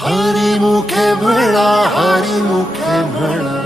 हरी मुखे म्हणा, हरी मुखे म्हणा,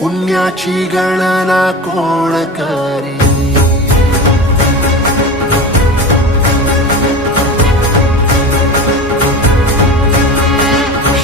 पुण्याची गणना कोण करी.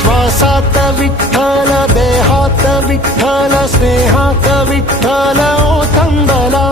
श्वासात विठ्ठल, देहात विठ्ठल, स्नेहात विठ्ठल ओथंबला.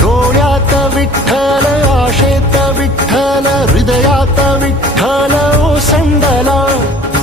डोळ्यात विठ्ठल, आशेत विठ्ठल, हृदयात विठ्ठल ओसंडला.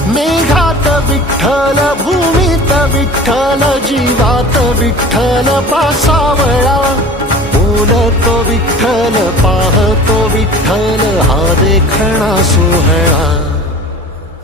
मेघात विठ्ठल, भूमीत विठ्ठल, जीवात विठ्ठल पासावळा. बोलतो विठ्ठल, पाहतो विठ्ठल, हा देखणा सोहळा.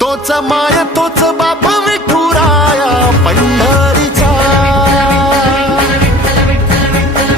तोच माय तोच बाप विठुराया पंढरीचा.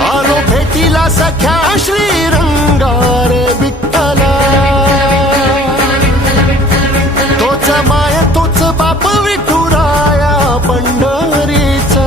आलो भेटीला सख्या श्रीरंगार विठ्ठला. तोच माय तोच बाप विठुराया पंढरीचा.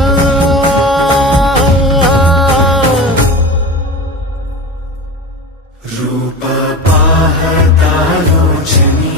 रूप पाहता लोचनी,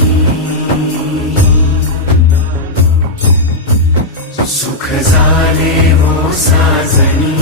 सुख झाले हो साजनी.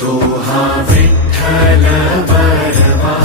तो हा विठ्ठल बरवा,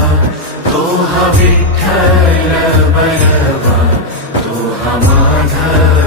तो हा विठ्ठल बरवा, तो हा माधव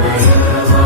बरवा.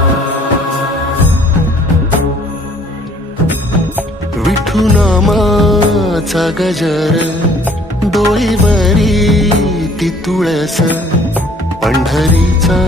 विठू नामाचा गजर, डोईवरी ती तुळस. पंढरीचा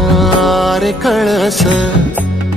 रे कळस,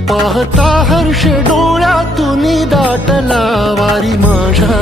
पाहता हर्ष डोळ्यातून दाटला. वारी माझ्या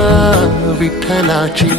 विठ्ठलाची,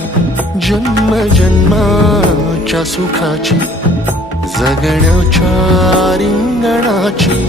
जन्म जन्माच्या सुखाची, जगण्याच्या रिंगणाची.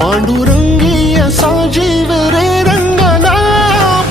पांडुरंगी असा जीव रे रंगला.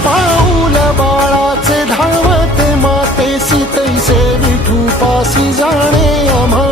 पाऊल बाळाचे धावते मातेसी, तैसे विठू पासी जाणे आम्हा.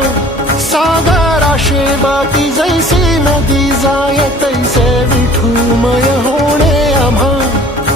सागराशे बाटी जैसी नदी जाय, तैसे विठूमय होणे आम्हा.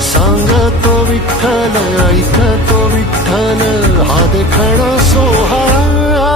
सांगतो विठ्ठल, ऐकतो विठ्ठल, हा देखणा सोहळा.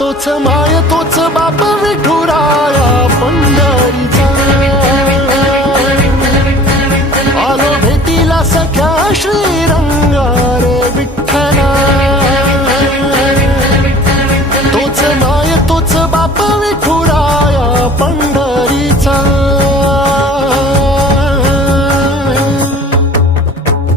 तोच माय तोच बाप विठुराया